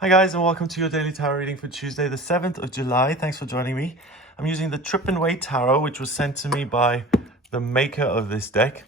Hi guys, and welcome to your daily tarot reading for Tuesday the 7th of July. Thanks for joining me. I'm using the Trip and Wait Tarot, which was sent to me by the maker of this deck.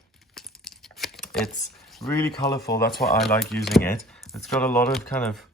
It's really colorful, that's why I like using it. It's got a lot of kind of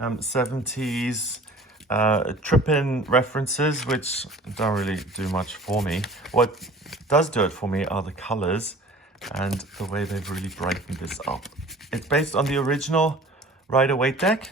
70s trip-in references, which don't really do much for me. What does do it for me are the colors and the way they've really brightened this up. It's based on the original Rider-Waite deck.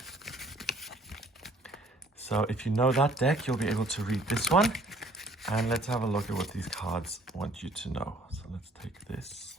So if you know that deck, you'll be able to read this one. And let's have a look at what these cards want you to know. So let's take this.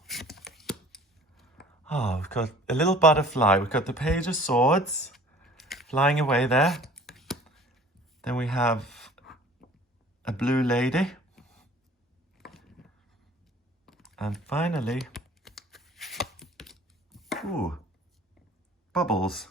Oh, we've got a little butterfly. We've got the Page of Swords flying away there. Then we have a blue lady. And finally, ooh, bubbles.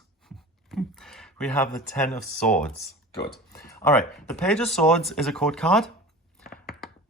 We have the Ten of Swords. Good. All right, the Page of Swords is a court card.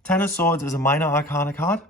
Ten of Swords is a minor arcana card.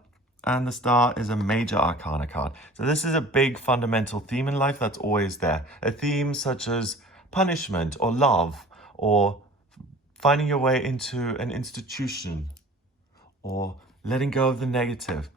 And the Star is a major arcana card. So this is a big fundamental theme in life that's always there. A theme such as punishment or love or finding your way into an institution or letting go of the negative.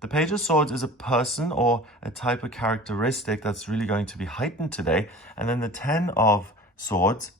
The Page of Swords is a person or a type of characteristic that's really going to be heightened today. And then the Ten of Swords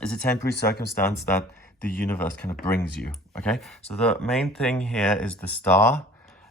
is a temporary circumstance that the universe kind of brings you, okay? So the main thing here is the Star,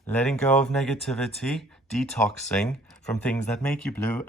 letting go of negativity, detoxing from things that make you blue,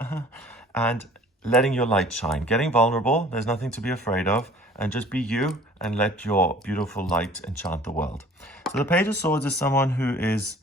and letting your light shine, getting vulnerable, there's nothing to be afraid of, and just be you and let your beautiful light enchant the world. So the Page of Swords is someone who is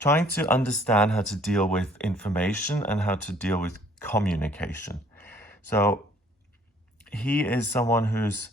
trying to understand how to deal with information and how to deal with communication. So he is someone who's,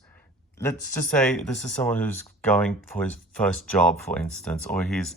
let's just say this is someone who's going for his first job, for instance, or he's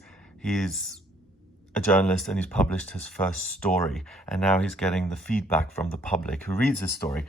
a journalist and he's published his first story, and now he's getting the feedback from the public who reads his story.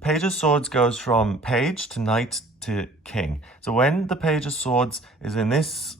Page of Swords goes from page to knight to king. So when the Page of Swords is in this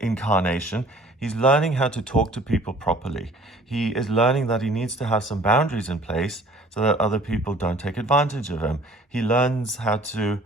incarnation, he's learning how to talk to people properly. He is learning that he needs to have some boundaries in place so that other people don't take advantage of him. He learns how to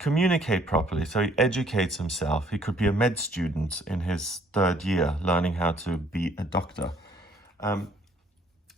communicate properly, so he educates himself. He could be a med student in his third year, learning how to be a doctor.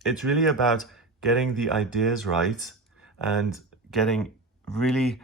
It's really about getting the ideas right and getting really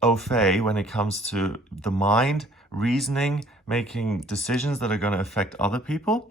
au fait when it comes to the mind, reasoning, making decisions that are going to affect other people.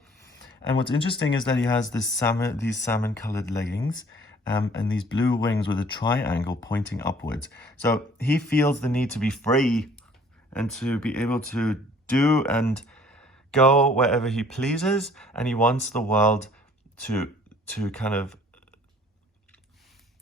And what's interesting is that he has these salmon-colored leggings and these blue wings with a triangle pointing upwards. So he feels the need to be free and to be able to do and go wherever he pleases. And he wants the world to kind of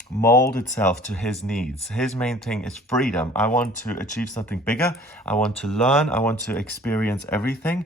mold itself to his needs. His main thing is freedom. I want to achieve something bigger. I want to learn. I want to experience everything.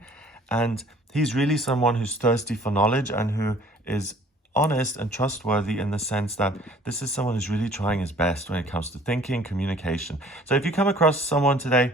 And he's really someone who's thirsty for knowledge and who is honest and trustworthy in the sense that this is someone who's really trying his best when it comes to thinking, communication. So if you come across someone today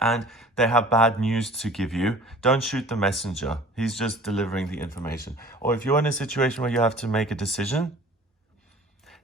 and they have bad news to give you, don't shoot the messenger. He's just delivering the information. Or if you're in a situation where you have to make a decision,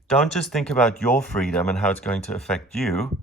don't just think about your freedom and how it's going to affect you.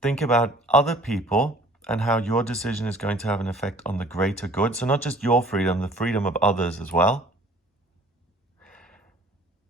Think about other people and how your decision is going to have an effect on the greater good. So not just your freedom, the freedom of others as well.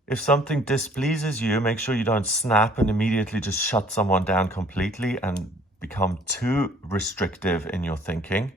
If something displeases you, make sure you don't snap and immediately just shut someone down completely and become too restrictive in your thinking.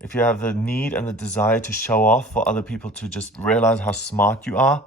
If you have the need and the desire to show off for other people to just realize how smart you are,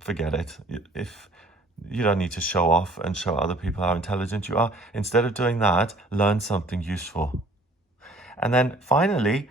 forget it. If you don't need to show off and show other people how intelligent you are, instead of doing that, learn something useful. And then finally,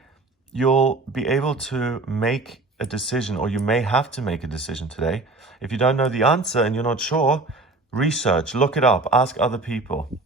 you'll be able to make a decision, or you may have to make a decision today. If you don't know the answer and you're not sure, research, look it up, ask other people.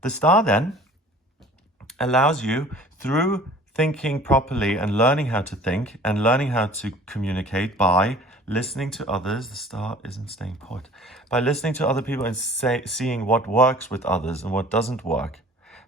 The Star then allows you, through thinking properly and learning how to think and learning how to communicate by listening to others. The Star isn't staying put. By listening to other people and seeing what works with others and what doesn't work.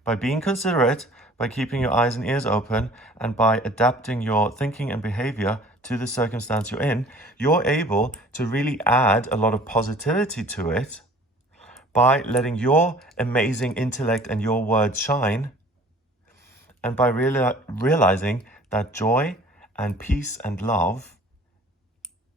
By being considerate, by keeping your eyes and ears open, and by adapting your thinking and behavior to the circumstance you're in, you're able to really add a lot of positivity to it by letting your amazing intellect and your words shine, and by realizing that joy and peace and love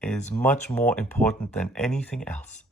is much more important than anything else.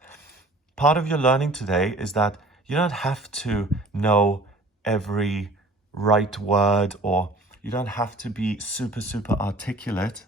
Part of your learning today is that you don't have to know every right word, or you don't have to be super articulate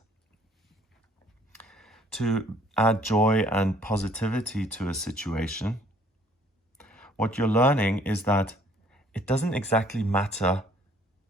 to add joy and positivity to a situation. What you're learning is that it doesn't exactly matter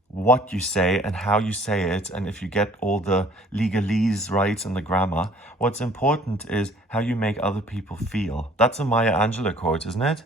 what you say and how you say it, and if you get all the legalese right and the grammar. What's important is how you make other people feel. That's a Maya Angelou quote, isn't it?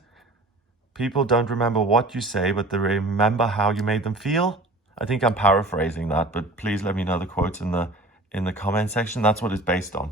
People don't remember what you say, but they remember how you made them feel. I think I'm paraphrasing that, but please let me know the quote in the comment section. That's what it's based on.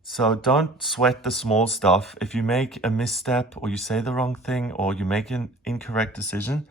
So don't sweat the small stuff. If you make a misstep, or you say the wrong thing, or you make an incorrect decision,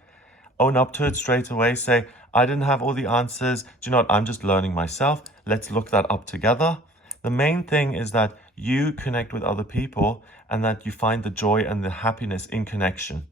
own up to it straight away. Say, I didn't have all the answers. Do you know what? I'm just learning myself. Let's look that up together. The main thing is that you connect with other people, and that you find the joy and the happiness in connection.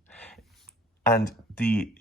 And the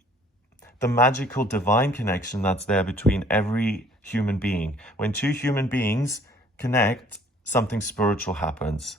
magical divine connection that's there between every human being. When two human beings connect, something spiritual happens.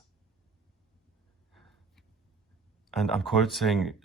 And I'm quoting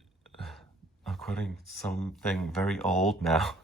something very old now.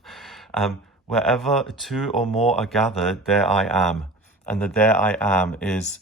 Wherever two or more are gathered, there I am. And the there I am is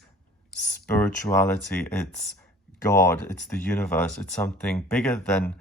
spirituality. It's God. It's the universe. It's something bigger than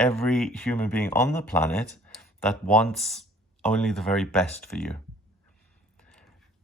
every human being on the planet that wants only the very best for you.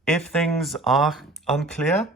If things are unclear,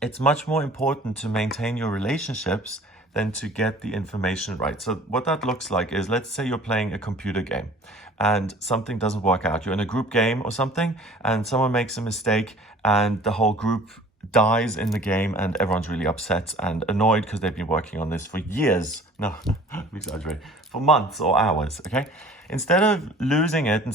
it's much more important to maintain your relationships than to get the information right. So what that looks like is, let's say you're playing a computer game and something doesn't work out. You're in a group game or something, and someone makes a mistake and the whole group dies in the game, and everyone's really upset and annoyed because they've been working on this for years. No, I'm exaggerating. For months or hours, okay? Instead of losing it and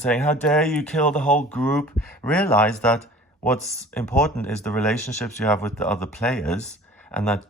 saying, how dare you kill the whole group, realize that what's important is the relationships you have with the other players, and that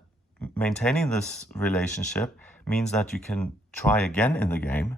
maintaining this relationship means that you can try again in the game.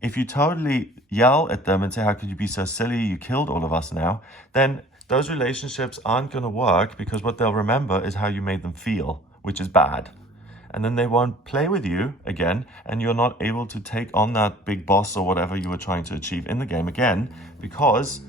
If you totally yell at them and say, how could you be so silly, you killed all of us now, then those relationships aren't going to work, because what they'll remember is how you made them feel, which is bad. And then they won't play with you again, and you're not able to take on that big boss or whatever you were trying to achieve in the game again, because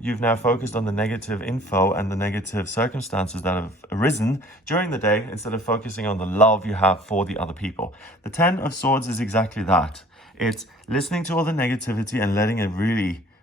you've now focused on the negative info and the negative circumstances that have arisen during the day, instead of focusing on the love you have for the other people. The 10 of Swords is exactly that. It's listening to all the negativity and letting it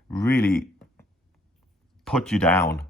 really put you down,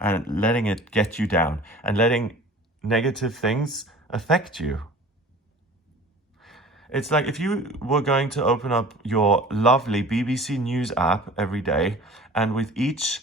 and letting it get you down, and letting negative things affect you. It's like if you were going to open up your lovely BBC News app every day, and with each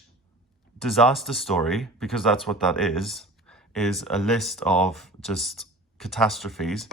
disaster story, because that's what that is a list of just catastrophes.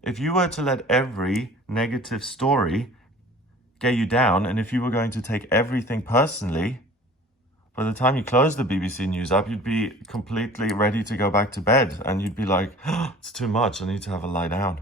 If you were to let every negative story get you down, and if you were going to take everything personally, by the time you close the BBC News app, you'd be completely ready to go back to bed, and you'd be like, oh, it's too much, I need to have a lie down.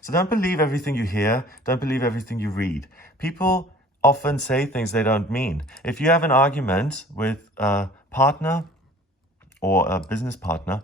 So don't believe everything you hear, don't believe everything you read. People often say things they don't mean. If you have an argument with a partner or a business partner,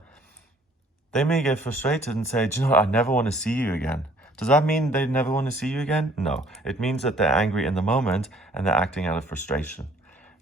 they may get frustrated and say, do you know what, I never want to see you again. Does that mean they never want to see you again? No. It means that they're angry in the moment and they're acting out of frustration.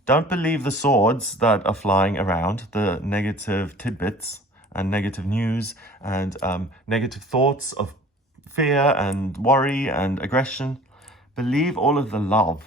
Don't believe the swords that are flying around, the negative tidbits and negative news and negative thoughts of fear and worry and aggression. Believe all of the love.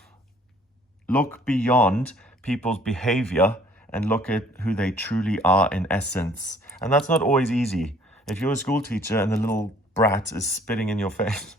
Look beyond people's behavior and look at who they truly are in essence. And that's not always easy. If you're a school teacher and the little brat is spitting in your face,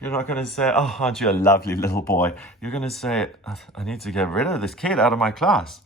you're not going to say, oh, aren't you a lovely little boy? You're going to say, I need to get rid of this kid out of my class.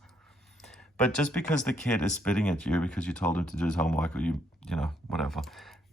But just because the kid is spitting at you because you told him to do his homework, or you know, whatever,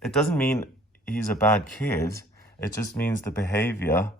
it doesn't mean he's a bad kid. It just means the behavior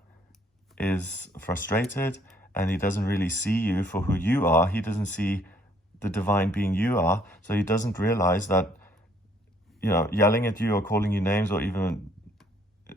is frustrated and he doesn't really see you for who you are. He doesn't see the divine being you are. So he doesn't realize that, you know, yelling at you or calling you names or even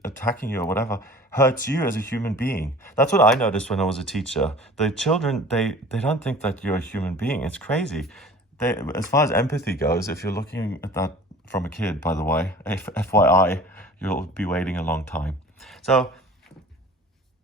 attacking you or whatever hurts you as a human being. That's what I noticed when I was a teacher. The children, they don't think that you're a human being. It's crazy. As far as empathy goes, if you're looking at that from a kid, by the way, FYI, you'll be waiting a long time. So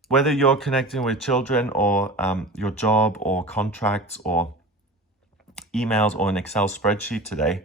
whether you're connecting with children or your job or contracts or emails or an Excel spreadsheet today,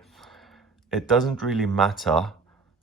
it doesn't really matter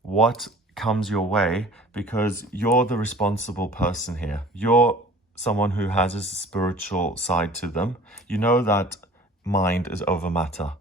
what comes your way, because you're the responsible person here. You're someone who has a spiritual side to them. You know that mind is over matter.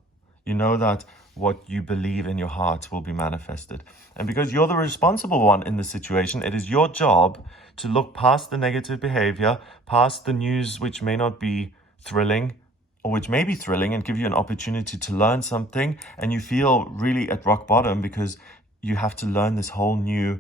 You know that what you believe in your heart will be manifested. And because you're the responsible one in the situation, it is your job to look past the negative behavior, past the news which may not be thrilling, or which may be thrilling and give you an opportunity to learn something, and you feel really at rock bottom because you have to learn this whole new,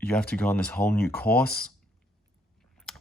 you have to go on this whole new course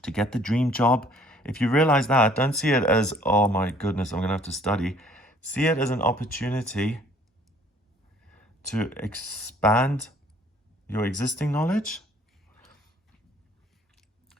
to get the dream job. If you realize that, don't see it as, oh my goodness, I'm going to have to study. See it as an opportunity to expand your existing knowledge.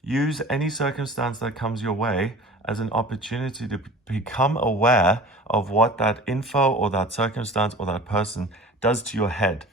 Use any circumstance that comes your way as an opportunity to become aware of what that info or that circumstance or that person does to your head.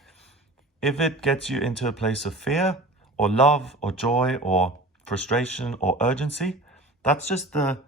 If it gets you into a place of fear or love or joy or frustration or urgency, that's just the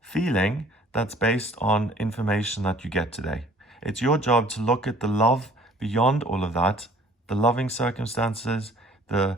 feeling that's based on information that you get today. It's your job to look at the love beyond all of that, the loving circumstances, the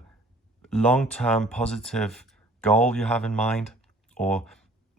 long-term positive goal you have in mind, or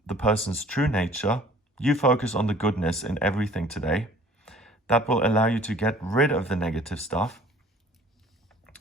the person's true nature. You focus on the goodness in everything today. That will allow you to get rid of the negative stuff,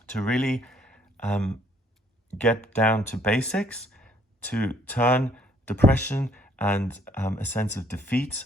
to really get down to basics, to turn depression and a sense of defeat,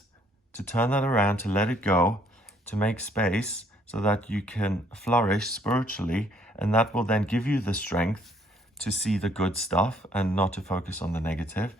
to turn that around, to let it go, to make space so that you can flourish spiritually, and that will then give you the strength to see the good stuff and not to focus on the negative.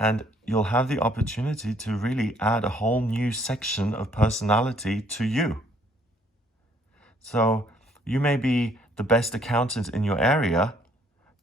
And you'll have the opportunity to really add a whole new section of personality to you. So you may be the best accountant in your area,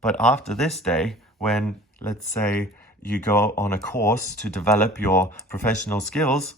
but after this day, when, let's say, you go on a course to develop your professional skills,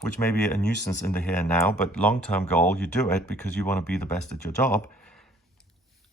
which may be a nuisance in the here and now, but long-term goal, you do it because you want to be the best at your job.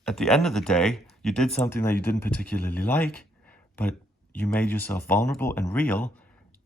At the end of the day, you did something that you didn't particularly like, but you made yourself vulnerable and real.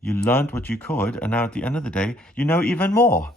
You learned what you could, and now at the end of the day, you know even more.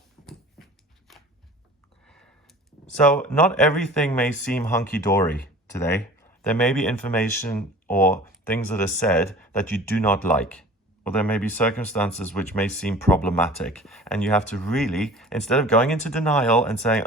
So not everything may seem hunky-dory today. There may be information or things that are said that you do not like, or there may be circumstances which may seem problematic, and you have to really, instead of going into denial and saying,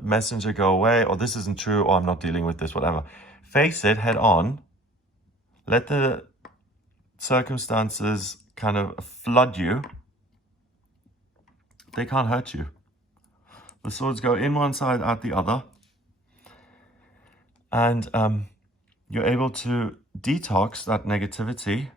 messenger, go away, or this isn't true, or I'm not dealing with this, whatever, face it head on. Let the circumstances kind of flood you. They can't hurt you. The swords go in one side, out the other. And you're able to detox that negativity,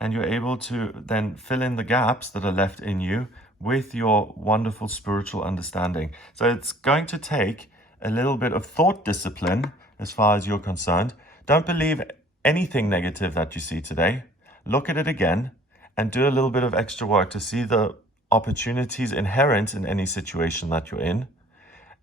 and you're able to then fill in the gaps that are left in you with your wonderful spiritual understanding. So it's going to take a little bit of thought discipline as far as you're concerned. Don't believe anything negative that you see today. Look at it again and do a little bit of extra work to see the opportunities inherent in any situation that you're in,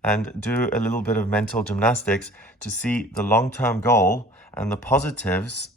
and do a little bit of mental gymnastics to see the long-term goal and the positives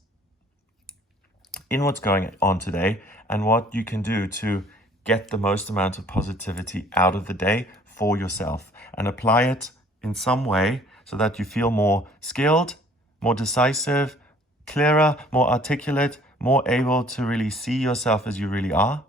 in what's going on today, and what you can do to get the most amount of positivity out of the day for yourself, and apply it in some way so that you feel more skilled, more decisive, clearer, more articulate, more able to really see yourself as you really are,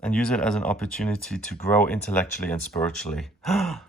and use it as an opportunity to grow intellectually and spiritually.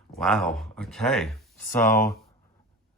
Wow, okay. So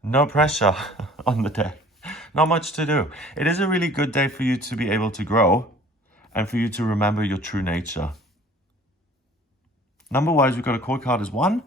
no pressure on the day. Not much to do. It is a really good day for you to be able to grow and for you to remember your true nature. Number-wise, we've got a core card as 1.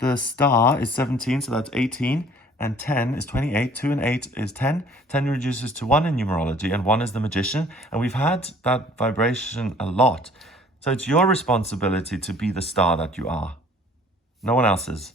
The star is 17, so that's 18. and 10 is 28. 2 and 8 is 10. 10 reduces to 1 in numerology, and 1 is the magician. And we've had that vibration a lot. So it's your responsibility to be the star that you are. No one else's.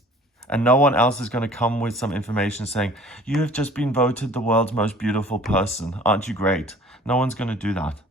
And no one else is going to come with some information saying, you have just been voted the world's most beautiful person. Aren't you great? No one's going to do that.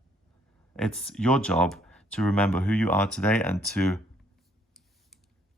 It's your job to remember who you are today and to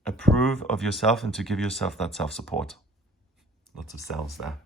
approve of yourself and to give yourself that self-support. Lots of selves there.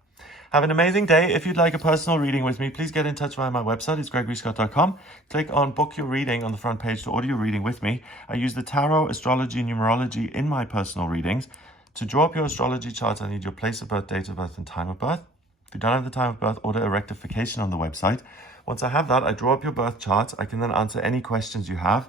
Have an amazing day. If you'd like a personal reading with me, please get in touch via my website. It's gregoryscott.com. Click on book your reading on the front page to order your reading with me. I use the tarot, astrology, numerology in my personal readings. To draw up your astrology chart, I need your place of birth, date of birth, and time of birth. If you don't have the time of birth, order a rectification on the website. Once I have that, I draw up your birth chart. I can then answer any questions you have.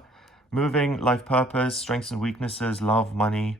Moving, life purpose, strengths and weaknesses, love, money,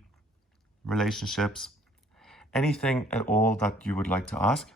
relationships, anything at all that you would like to ask.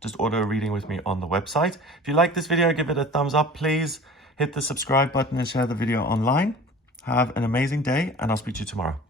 Just order a reading with me on the website. If you like this video, give it a thumbs up. Please hit the subscribe button and share the video online. Have an amazing day, and I'll speak to you tomorrow.